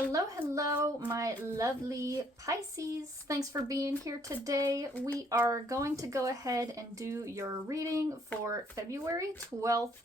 Hello, hello, my lovely Pisces. Thanks for being here today. We are going to go ahead and do your reading for February 12th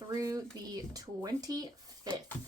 through the 25th.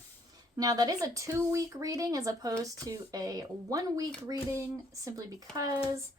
Now, that is a 2-week reading as opposed to a 1-week reading, simply because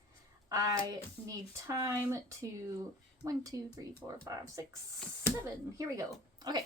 I need time to 1, 2, 3, 4, 5, 6, 7. Here we go. Okay.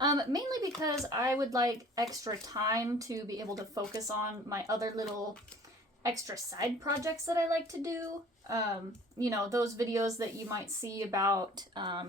Mainly because I would like extra time to be able to focus on my other little extra side projects that I like to do. You know, those videos that you might see about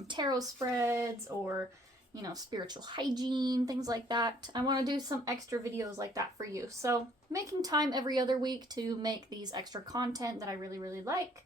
tarot spreads or, you know, spiritual hygiene, things like that. I want to do some extra videos like that for you. So making time every other week to make these extra content that I really, really like.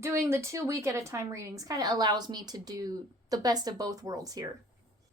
Doing the 2-week at a time readings kind of allows me to do the best of both worlds here.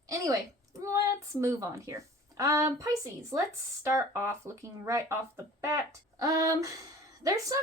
Anyway, let's move on here. Pisces, let's start off looking right off the bat. There's some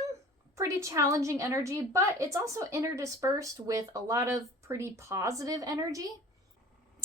pretty challenging energy, but it's also interdispersed with a lot of pretty positive energy.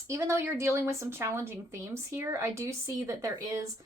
Even though you're dealing with some challenging themes here, I do see that there is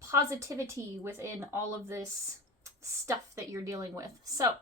positivity within all of this stuff that you're dealing with. So,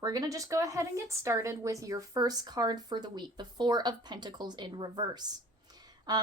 we're going to just go ahead and get started with your first card for the week, the Four of Pentacles in reverse.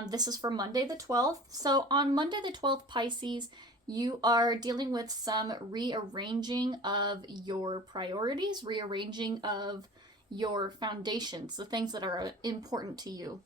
This is for Monday the 12th. So on Monday the 12th, Pisces, you are dealing with some rearranging of your priorities, rearranging of your foundations, the things that are important to you.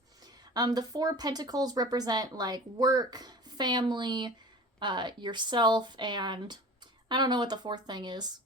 The Four of Pentacles represent like work, family, yourself, and I don't know what the fourth thing is.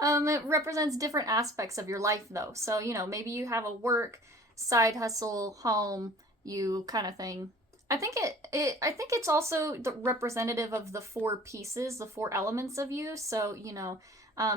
It represents different aspects of your life though. So, you know, maybe you have a work, side hustle, home, you kind of thing. I think it's also the representative of the four pieces, the four elements of you. So, you know,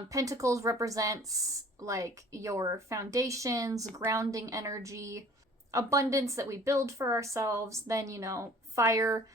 Pentacles represents like your foundations, grounding energy, abundance that we build for ourselves. Then, you know, fire,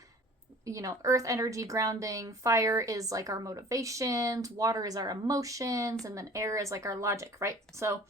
you know, earth energy, grounding. Fire is like our motivations, water is our emotions, and then air is like our logic, right? So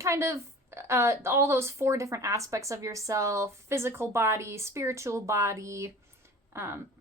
kind of all those four different aspects of yourself, physical body, spiritual body,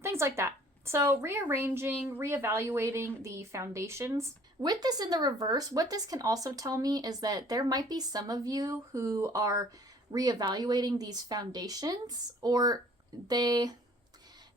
things like that. So rearranging, reevaluating the foundations. With this in the reverse, what this can also tell me is that there might be some of you who are reevaluating these foundations, or they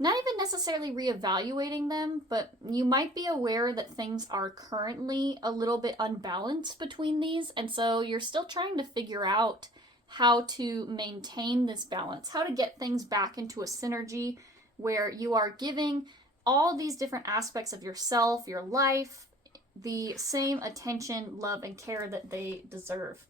not even necessarily reevaluating them, but you might be aware that things are currently a little bit unbalanced between these, and so you're still trying to figure out how to maintain this balance, how to get things back into a synergy where you are giving all these different aspects of yourself, your life, the same attention, love, and care that they deserve.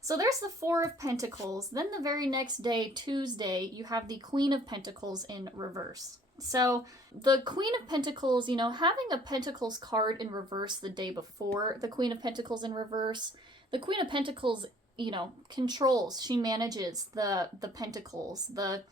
So there's the Four of Pentacles. Then the very next day, Tuesday, you have the Queen of Pentacles in reverse. So the Queen of Pentacles, you know, having a Pentacles card in reverse the day before the Queen of Pentacles in reverse, the Queen of Pentacles, you know, controls, she manages the Pentacles, the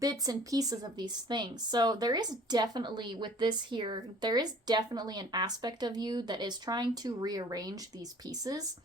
bits and pieces of these things. So there is definitely, with this here, there is definitely an aspect of you that is trying to rearrange these pieces.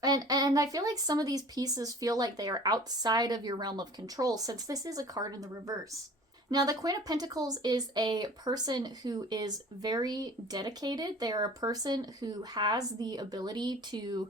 And I feel like some of these pieces feel like they are outside of your realm of control, since this is a card in the reverse. Now, the Queen of Pentacles is a person who is very dedicated. They are a person who has the ability to,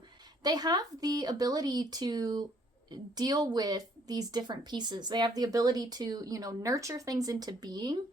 deal with these different pieces. They have the ability to, you know, nurture things into being.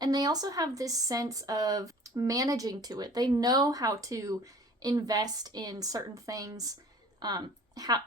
And they also have this sense of managing to it. They know how to invest in certain things,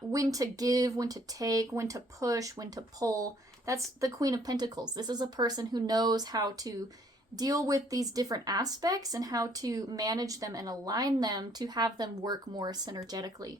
when to give, when to take, when to push, when to pull. That's the Queen of Pentacles. This is a person who knows how to deal with these different aspects and how to manage them and align them to have them work more synergetically.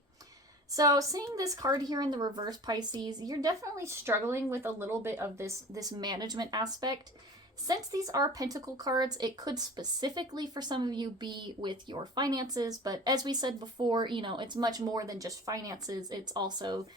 So seeing this card here in the reverse, Pisces, you're definitely struggling with a little bit of this management aspect. Since these are Pentacle cards, it could specifically for some of you be with your finances, but as we said before, you know, it's much more than just finances. It's also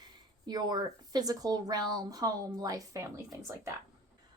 your physical realm, home, life, family, things like that.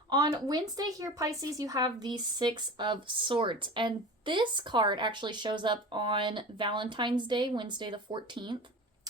On Wednesday here, Pisces, you have the Six of Swords, and this card actually shows up on Valentine's Day, Wednesday the 14th.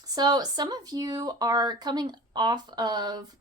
So some of you are coming off of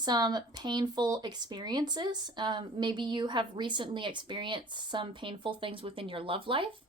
some painful experiences. Maybe you have recently experienced some painful things within your love life.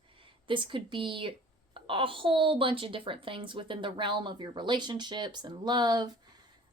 This could be a whole bunch of different things within the realm of your relationships and love.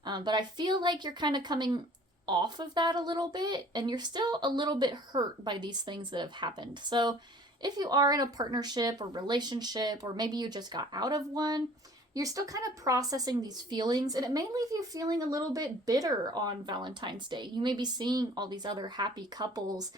But I feel like you're kind of coming off of that a little bit, and you're still a little bit hurt by these things that have happened. So if you are in a partnership or relationship, or maybe you just got out of one, you're still kind of processing these feelings, and it may leave you feeling a little bit bitter on Valentine's Day. You may be seeing all these other happy couples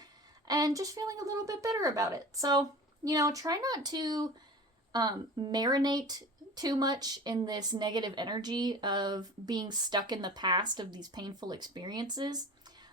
and just feeling a little bit bitter about it. So, try not to marinate too much in this negative energy of being stuck in the past of these painful experiences.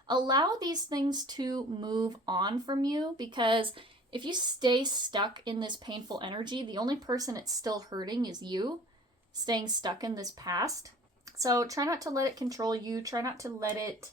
Allow these things to move on from you, because if you stay stuck in this painful energy, the only person it's still hurting is you, staying stuck in this past. So try not to let it control you. Try not to let it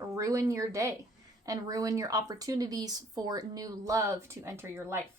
ruin your day and ruin your opportunities for new love to enter your life.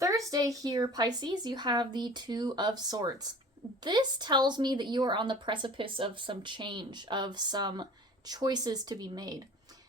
Thursday here, Pisces, you have the Two of Swords. This tells me that you are on the precipice of some change, of some choices to be made.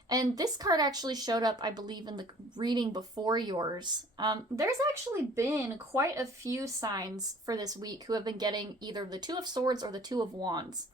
And this card actually showed up, I believe, in the reading before yours. There's actually been quite a few signs for this week who have been getting either the Two of Swords or the Two of Wands,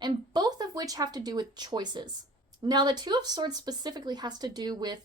and both of which have to do with choices. Now, the Two of Swords specifically has to do with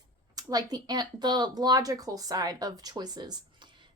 like the logical side of choices,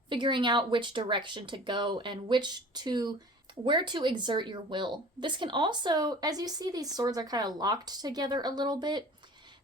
figuring out which direction to go and where to exert your will. This can also, as you see, these swords are kind of locked together a little bit.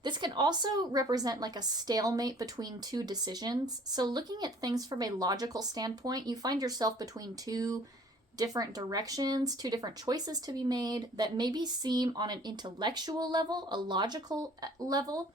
This can also represent like a stalemate between two decisions. So looking at things from a logical standpoint, you find yourself between two different directions, two different choices to be made that maybe seem on an intellectual level, a logical level,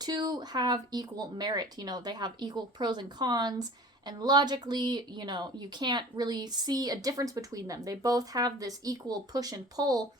to have equal merit. They have equal pros and cons, and logically, you can't really see a difference between them. They both have this equal push and pull,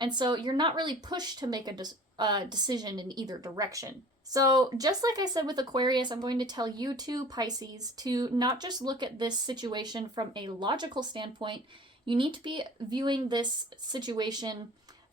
and so you're not really pushed to make a decision in either direction. So just like I said with Aquarius, I'm going to tell you two, Pisces, to not just look at this situation from a logical standpoint. You need to be viewing this situation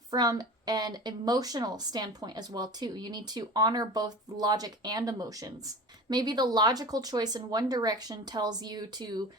from an emotional standpoint as well too. You need to honor both logic and emotions. Maybe the logical choice in one direction tells you to,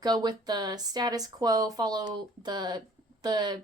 go with the status quo, follow the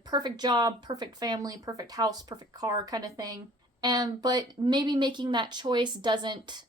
perfect job, perfect family, perfect house, perfect car kind of thing. But maybe making that choice doesn't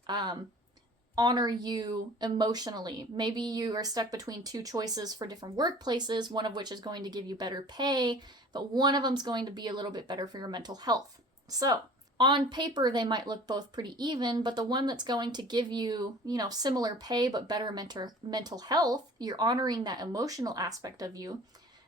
honor you emotionally. Maybe you are stuck between two choices for different workplaces, one of which is going to give you better pay, but one of them is going to be a little bit better for your mental health. So on paper, they might look both pretty even, but the one that's going to give you, similar pay but better mental health, you're honoring that emotional aspect of you.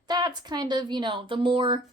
That's kind of, the more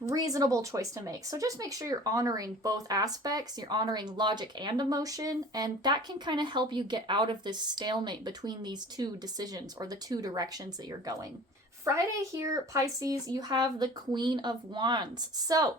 reasonable choice to make. So just make sure you're honoring both aspects. You're honoring logic and emotion, and that can kind of help you get out of this stalemate between these two decisions or the two directions that you're going. Friday here, Pisces, you have the Queen of Wands. So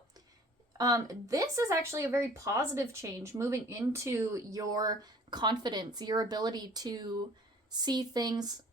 this is actually a very positive change, moving into your confidence, your ability to see things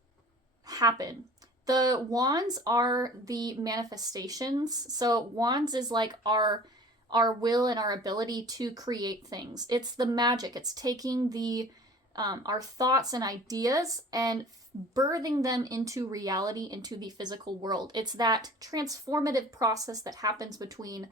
happen. The wands are the manifestations. So wands is like our will and our ability to create things. It's the magic. It's taking our thoughts and ideas and birthing them into reality, into the physical world. It's that transformative process that happens between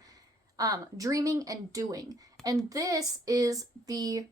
dreaming and doing. And this is the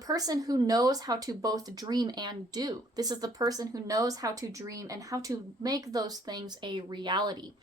person who knows how to both dream and do. This is the person who knows how to dream and how to make those things a reality.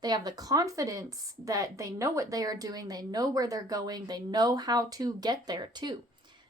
They have the confidence that they know what they are doing, they know where they're going, they know how to get there too.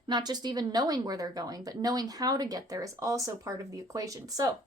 Not just even knowing where they're going, but knowing how to get there is also part of the equation. So,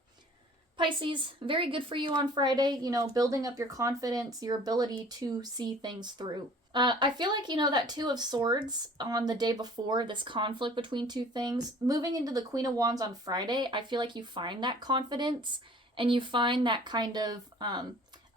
Pisces, very good for you on Friday, building up your confidence, your ability to see things through. I feel like, that Two of Swords on the day before, this conflict between two things, moving into the Queen of Wands on Friday, I feel like you find that confidence and you find that kind of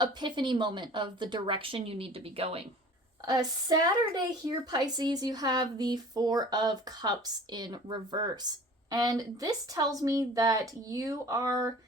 epiphany moment of the direction you need to be going. Saturday here, Pisces, you have the Four of Cups in reverse. And this tells me that you are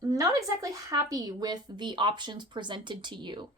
not exactly happy with the options presented to you.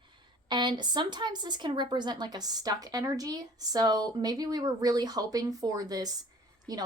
And sometimes this can represent like a stuck energy. So maybe we were really hoping for this,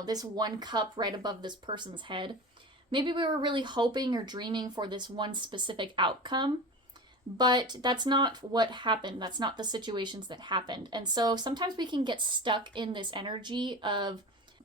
this one cup right above this person's head. Maybe we were really hoping or dreaming for this one specific outcome, but that's not what happened. That's not the situations that happened. And so sometimes we can get stuck in this energy of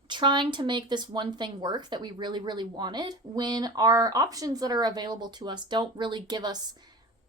trying to make this one thing work that we really, really wanted when our options that are available to us don't really give us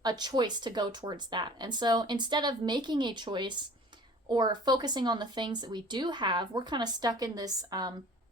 a choice to go towards that. And so instead of making a choice or focusing on the things that we do have, we're kind of stuck in this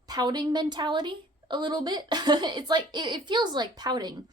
pouting mentality a little bit. It's like, it feels like pouting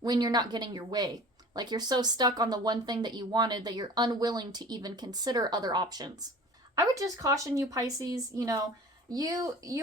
when you're not getting your way. Like you're so stuck on the one thing that you wanted that you're unwilling to even consider other options. I would just caution you, Pisces, you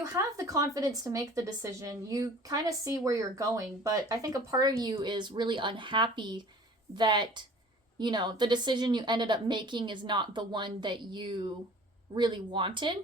have the confidence to make the decision. You kind of see where you're going, but I think a part of you is really unhappy that, the decision you ended up making is not the one that you really wanted.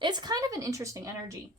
It's kind of an interesting energy.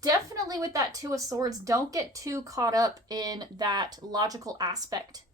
Definitely with that Two of Swords, don't get too caught up in that logical aspect.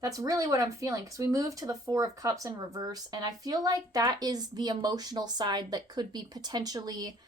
That's really what I'm feeling, because we move to the Four of Cups in reverse, and I feel like that is the emotional side that could be potentially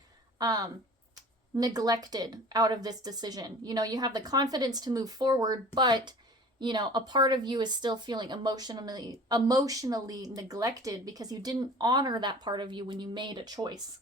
neglected out of this decision. You have the confidence to move forward, but a part of you is still feeling emotionally neglected because you didn't honor that part of you when you made a choice.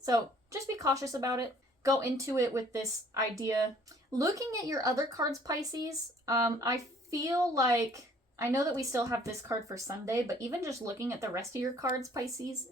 So just be cautious about it. Go into it with this idea. Looking at your other cards, Pisces, I feel like, I know that we still have this card for Sunday, but even just looking at the rest of your cards, Pisces,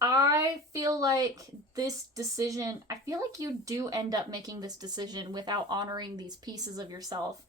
I feel like this decision, I feel like you do end up making this decision without honoring these pieces of yourself.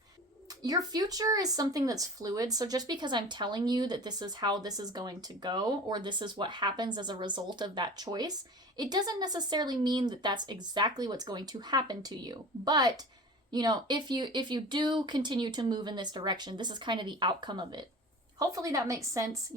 Your future is something that's fluid, so just because I'm telling you that this is how this is going to go, or this is what happens as a result of that choice, it doesn't necessarily mean that that's exactly what's going to happen to you. But, if you do continue to move in this direction, this is kind of the outcome of it. Hopefully that makes sense.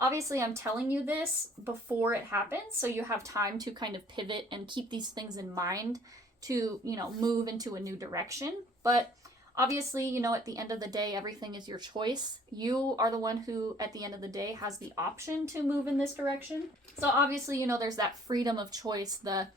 Obviously I'm telling you this before it happens, so you have time to kind of pivot and keep these things in mind to, move into a new direction. But obviously, at the end of the day, everything is your choice. You are the one who, at the end of the day, has the option to move in this direction. So obviously, there's that freedom of choice, the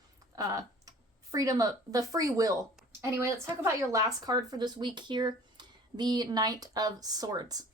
free will. Anyway, let's talk about your last card for this week here, the Knight of Swords.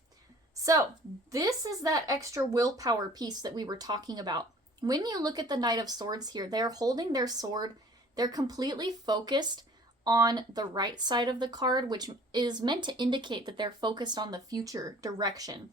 So this is that extra willpower piece that we were talking about. When you look at the Knight of Swords here, they're holding their sword. They're completely focused on the right side of the card, which is meant to indicate that they're focused on the future direction.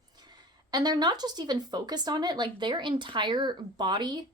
And they're not just even focused on it, like their entire body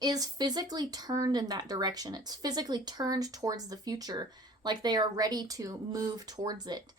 is physically turned in that direction. It's physically turned towards the future, like they are ready to move towards it.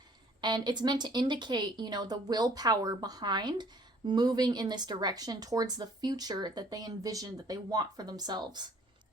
And it's meant to indicate, the willpower behind moving in this direction towards the future that they envision, that they want for themselves.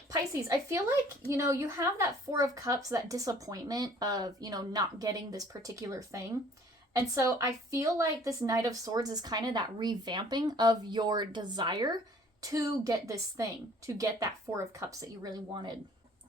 Pisces, I feel like, you have that Four of Cups, that disappointment of, not getting this particular thing. And so I feel like this Knight of Swords is kind of that revamping of your desire to get this thing, to get that Four of Cups that you really wanted.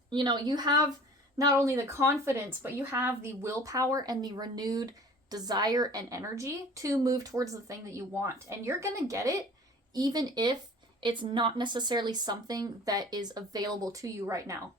You have not only the confidence, but you have the willpower and the renewed desire and energy to move towards the thing that you want. And you're going to get it, even if it's not necessarily something that is available to you right now.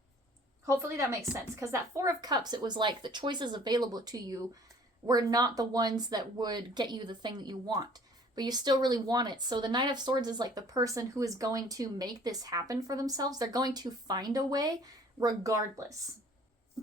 Hopefully that makes sense, because that Four of Cups, it was like the choices available to you were not the ones that would get you the thing that you want, but you still really want it. So the Knight of Swords is like the person who is going to make this happen for themselves. They're going to find a way regardless.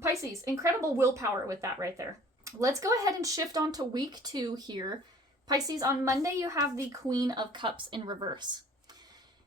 Pisces, incredible willpower with that right there. Let's go ahead and shift on to week 2 here. Pisces, on Monday you have the Queen of Cups in reverse.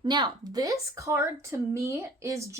Now, this card to me is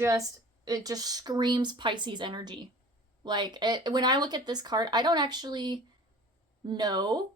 it just screams Pisces energy. Like, when I look at this card, I don't actually know.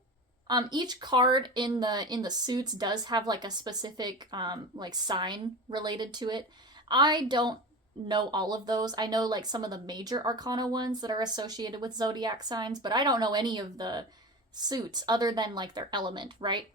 Each card in the suits does have like a specific like sign related to it. I don't know all of those. I know like some of the major arcana ones that are associated with zodiac signs, but I don't know any of the suits other than like their element, right?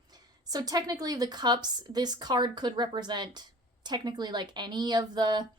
So technically the cups, this card could represent technically like any of the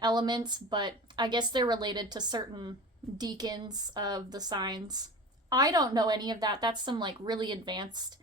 elements, but I guess they're related to certain deacons of the signs. I don't know any of that. That's some like really advanced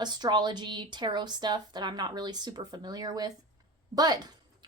astrology, tarot stuff that I'm not really super familiar with. But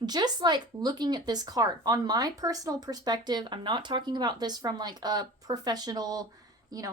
just like looking at this card, on my personal perspective, I'm not talking about this from like a professional,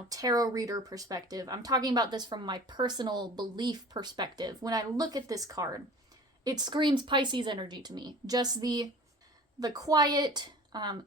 tarot reader perspective. I'm talking about this from my personal belief perspective. When I look at this card, it screams Pisces energy to me. Just the quiet,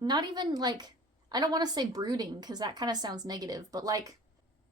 not even like, I don't want to say brooding because that kind of sounds negative, but like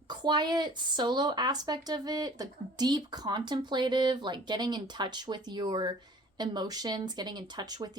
quiet solo aspect of it, the deep contemplative, like getting in touch with your emotions, getting in touch with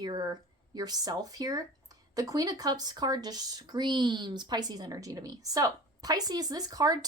yourself here. The Queen of Cups card just screams Pisces energy to me. So Pisces, this card,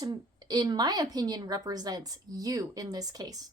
in my opinion, represents you in this case.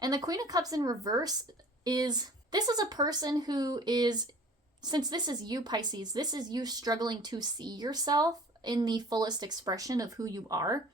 And the Queen of Cups in reverse this is a person who is, since this is you, Pisces, this is you struggling to see yourself in the fullest expression of who you are.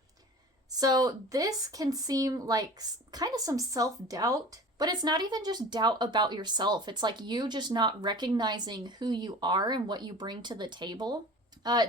So this can seem like kind of some self-doubt, but it's not even just doubt about yourself. It's like you just not recognizing who you are and what you bring to the table.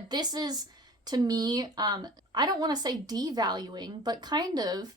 This is, to me, I don't want to say devaluing, but kind of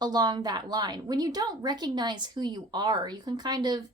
along that line. When you don't recognize who you are, you can kind of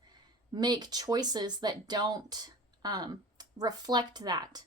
make choices that don't reflect that.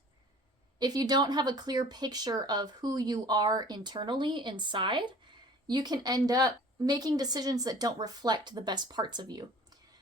If you don't have a clear picture of who you are internally inside, you can end up making decisions that don't reflect the best parts of you.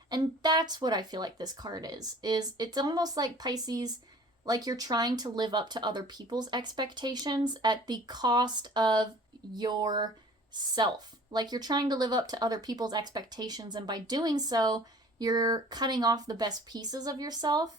And that's what I feel like this card is it's almost like Pisces, like you're trying to live up to other people's expectations at the cost of yourself. Like you're trying to live up to other people's expectations, and by doing so, you're cutting off the best pieces of yourself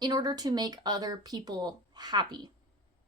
in order to make other people happy.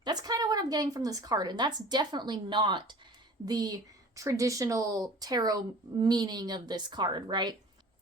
That's kind of what I'm getting from this card, and that's definitely not the traditional tarot meaning of this card, right?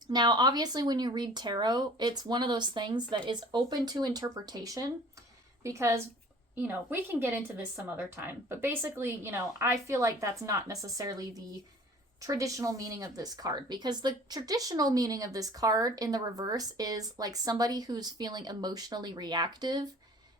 Now, obviously, when you read tarot, it's one of those things that is open to interpretation because, we can get into this some other time, but basically, I feel like that's not necessarily the traditional meaning of this card, because the traditional meaning of this card in the reverse is like somebody who's feeling emotionally reactive.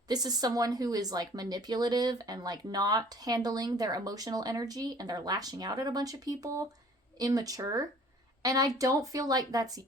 This is someone who is like manipulative and like not handling their emotional energy, and they're lashing out at a bunch of people, immature. And I don't feel like that's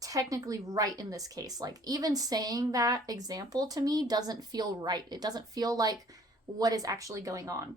technically right in this case. Like even saying that example to me doesn't feel right. It doesn't feel like what is actually going on.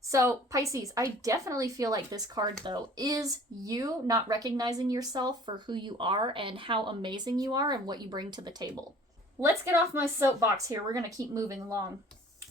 So Pisces, I definitely feel like this card though is you not recognizing yourself for who you are and how amazing you are and what you bring to the table. Let's get off my soapbox here. We're going to keep moving along.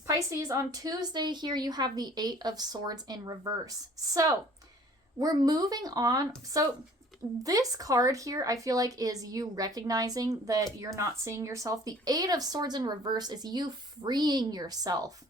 Pisces, on Tuesday here you have the 8 of Swords in reverse. So we're moving on. So this card here, I feel like, is you recognizing that you're not seeing yourself. The 8 of Swords in reverse is you freeing yourself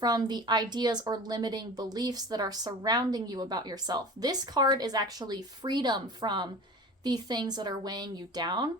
from the ideas or limiting beliefs that are surrounding you about yourself. This card is actually freedom from the things that are weighing you down,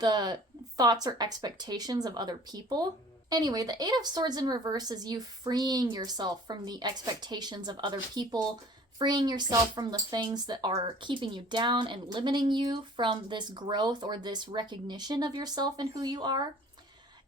the thoughts or expectations of other people. Anyway, the 8 of Swords in reverse is you freeing yourself from the expectations of other people, freeing yourself from the things that are keeping you down and limiting you from this growth or this recognition of yourself and who you are.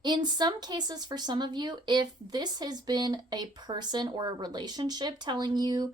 In some cases, for some of you, if this has been a person or a relationship telling you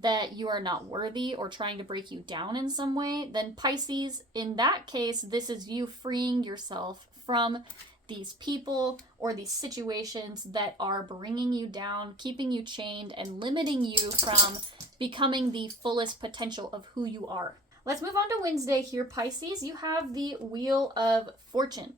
that you are not worthy or trying to break you down in some way, then Pisces, in that case, this is you freeing yourself from these people or these situations that are bringing you down, keeping you chained, and limiting you from becoming the fullest potential of who you are. Let's move on to Wednesday here, Pisces. You have the Wheel of Fortune.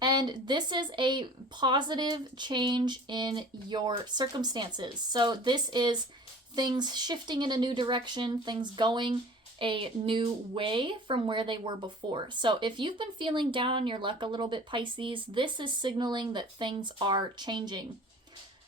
And this is a positive change in your circumstances. So this is things shifting in a new direction, things going a new way from where they were before. So if you've been feeling down on your luck a little bit, Pisces, this is signaling that things are changing.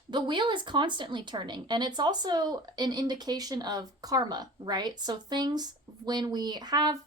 The wheel is constantly turning, and it's also an indication of karma, right? So things, when we have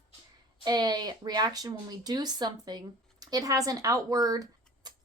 a reaction, when we do something, it has an outward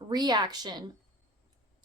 reaction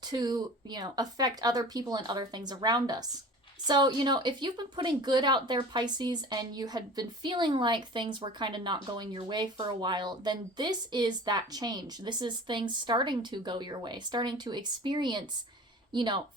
to, affect other people and other things around us. So, if you've been putting good out there, Pisces, and you had been feeling like things were kind of not going your way for a while, then this is that change. This is things starting to go your way, starting to experience,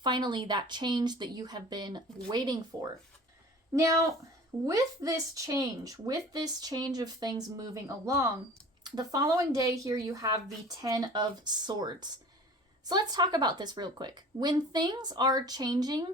finally that change that you have been waiting for. Now, with this change of things moving along, the following day here you have the 10 of Swords. So let's talk about this real quick. When things are changing,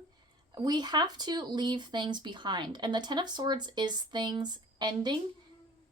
we have to leave things behind. And the 10 of Swords is things ending,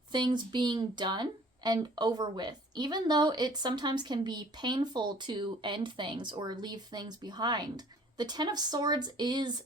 things being done and over with. Even though it sometimes can be painful to end things or leave things behind, the 10 of Swords is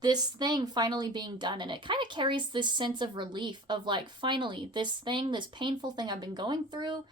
this thing finally being done, and it kind of carries this sense of relief of like, finally, this thing, this painful thing I've been going through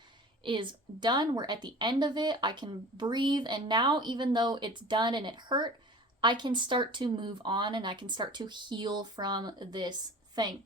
is done. We're at the end of it. I can breathe, and now, even though it's done and it hurt, I can start to move on and I can start to heal from this thing.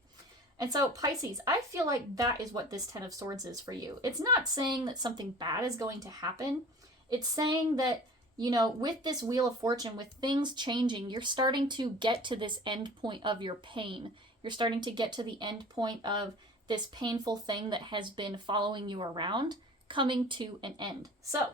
And so, Pisces, I feel like that is what this 10 of Swords is for you. It's not saying that something bad is going to happen. It's saying that, you know, with this Wheel of Fortune, with things changing, you're starting to get to this end point of your pain. You're starting to get to the end point of this painful thing that has been following you around coming to an end. So,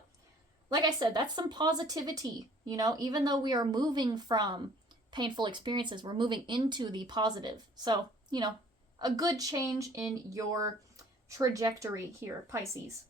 like I said, that's some positivity, you know, even though we are moving from painful experiences, we're moving into the positive. So, you know, a good change in your trajectory here, Pisces.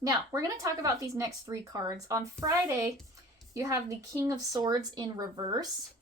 Now, we're going to talk about these next 3 cards. On Friday, you have the King of Swords in reverse.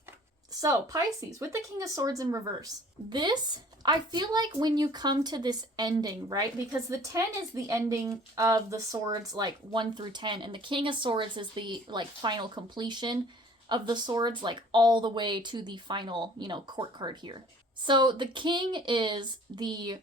So, Pisces, with the King of Swords in reverse, this, I feel like when you come to this ending, right? Because the 10 is the ending of the swords, like 1 through 10, and the King of Swords is the, like, final completion of the swords, like, all the way to the final, you know, court card here. So, the King is the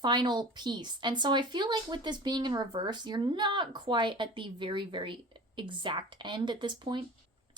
final piece. And so I feel like with this being in reverse, you're not quite at the very, very exact end at this point.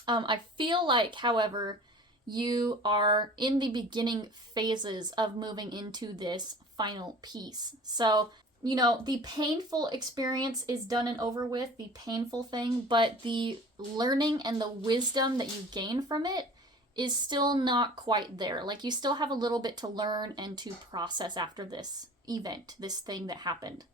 I feel like, however, you are in the beginning phases of moving into this final piece. So, you know, the painful experience is done and over with, the painful thing, but the learning and the wisdom that you gain from it is still not quite there. Like, you still have a little bit to learn and to process after this event, this thing that happened.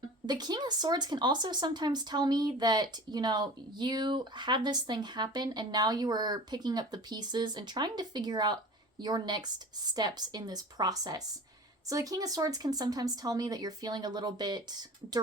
The King of Swords can also sometimes tell me that, you know, you had this thing happen and now you are picking up the pieces and trying to figure out your next steps in this process. So the King of Swords can sometimes tell me that you're feeling a little bit not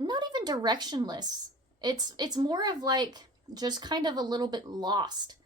even directionless. It's more of like just kind of a little bit lost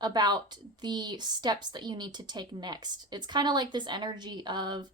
about the steps that you need to take next. It's kind of like this energy of,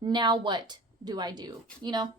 now what do I do? You know,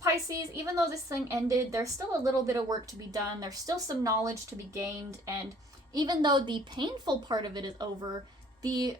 Pisces, even though this thing ended, there's still a little bit of work to be done. There's still some knowledge to be gained. And even though the painful part of it is over, the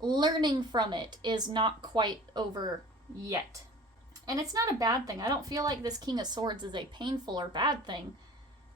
learning from it is not quite over yet. And it's not a bad thing. I don't feel like this King of Swords is a painful or bad thing.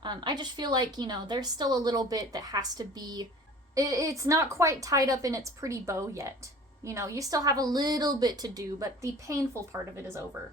I just feel like, you know, there's still a little bit that has to be, it's not quite tied up in its pretty bow yet. You know, you still have a little bit to do, but the painful part of it is over.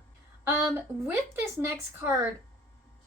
With this next card,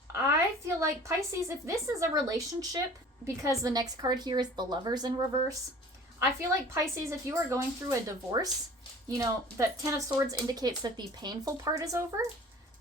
I feel like, Pisces, if this is a relationship, because the next card here is the Lovers in reverse, I feel like, Pisces, if you are going through a divorce, you know, that 10 of Swords indicates that the painful part is over,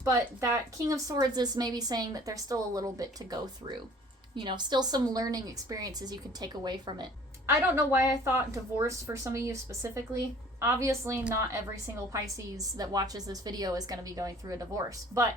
but that King of Swords is maybe saying that there's still a little bit to go through. You know, still some learning experiences you could take away from it. I don't know why I thought divorce for some of you specifically. Obviously, not every single Pisces that watches this video is going to be going through a divorce. But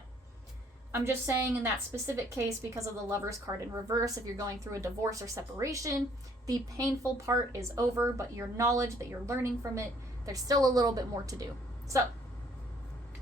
I'm just saying in that specific case, because of the Lovers card in reverse, if you're going through a divorce or separation, the painful part is over, but your knowledge that you're learning from it, there's still a little bit more to do. So,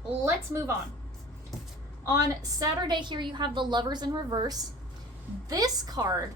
let's move on. On Saturday here, you have the Lovers in reverse. This card,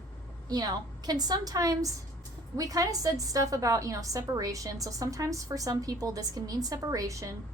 you know, can sometimes, we kind of said stuff about, you know, separation. So sometimes for some people, this can mean separation.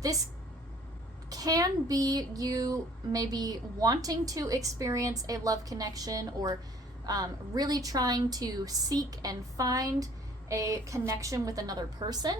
This can be you maybe wanting to experience a love connection, or really trying to seek and find a connection with another person.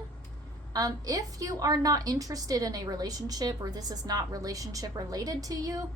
If you are not interested in a relationship, or this is not relationship related to you,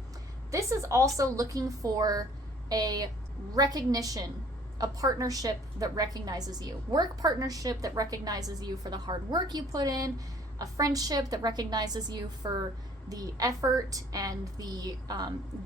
this is also looking for a recognition, a partnership that recognizes you. Work partnership that recognizes you for the hard work you put in, a friendship that recognizes you for the effort and the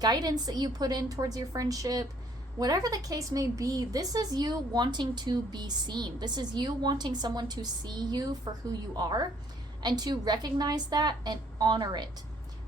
guidance that you put in towards your friendship, Whatever the case may be, this is you wanting to be seen. This is you wanting someone to see you for who you are and to recognize that and honor it.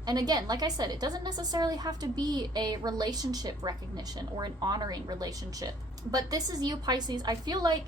And again, like I said, it doesn't necessarily have to be a relationship recognition or an honoring relationship. But this is you, Pisces. I feel like,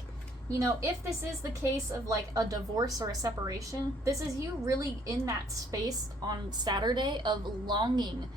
you know, if this is the case of like a divorce or a separation, this is you really in that space on Saturday of longing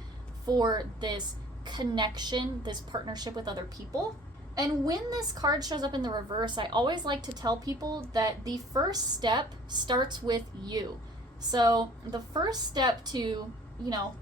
for this connection, this partnership with other people. And when this card shows up in the reverse, I always like to tell people that the first step starts with you. So the first step to, you know,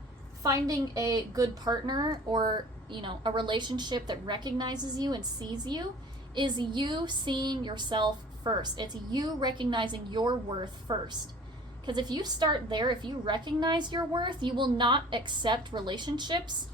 finding a good partner or, you know, a relationship that recognizes you and sees you is you seeing yourself first. It's you recognizing your worth first. Because if you start there, if you recognize your worth, you will not accept relationships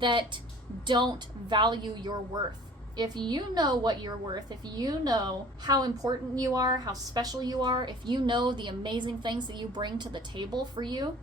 that don't value your worth. If you know what you're worth, if you know how important you are, how special you are, if you know the amazing things that you bring to the table for you,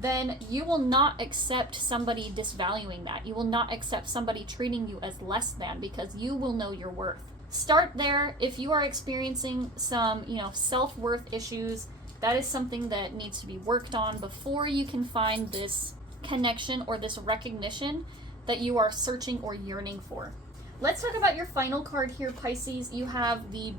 then you will not accept somebody disvaluing that. You will not accept somebody treating you as less than, because you will know your worth. Start there. If you are experiencing some, you know, self-worth issues, that is something that needs to be worked on before you can find this connection or this recognition that you are searching or yearning for. Let's talk about your final card here, Pisces. You have the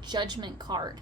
Judgment card.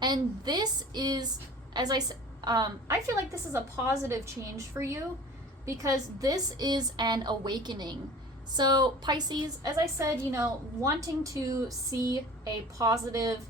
And this is, as I said, I feel like this is a positive change for you because this is an awakening. So Pisces, as I said, you know, wanting to see a positive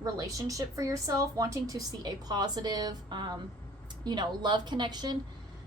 relationship for yourself, wanting to see a positive, you know, love connection.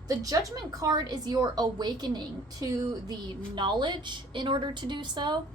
The Judgment card is your awakening to the knowledge in order to do so.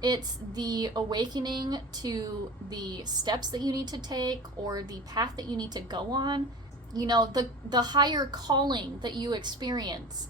It's the awakening to the steps that you need to take or the path that you need to go on. You know, the higher calling that you experience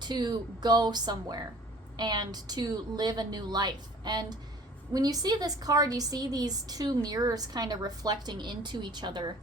to go somewhere and to live a new life. And when you see this card, you see these two mirrors kind of reflecting into each other.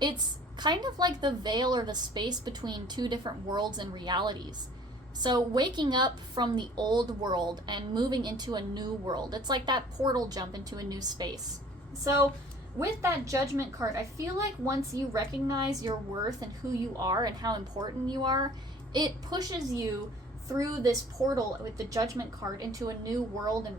It's kind of like the veil or the space between two different worlds and realities. So waking up from the old world and moving into a new world, it's like that portal jump into a new space. So with that Judgment card, I feel like once you recognize your worth and who you are and how important you are, it pushes you through this portal with the Judgment card into a new world and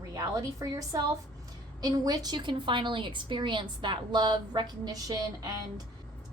reality for yourself, in which you can finally experience that love, recognition, and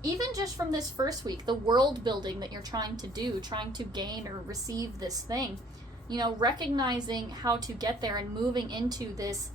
even just from this first week, the world building that you're trying to do, trying to gain or receive this thing, you know, recognizing how to get there and moving into this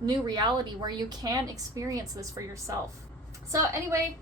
new reality where you can experience this for yourself. So anyway,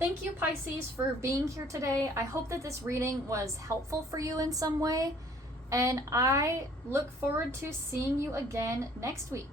thank you, Pisces, for being here today. I hope that this reading was helpful for you in some way, and I look forward to seeing you again next week.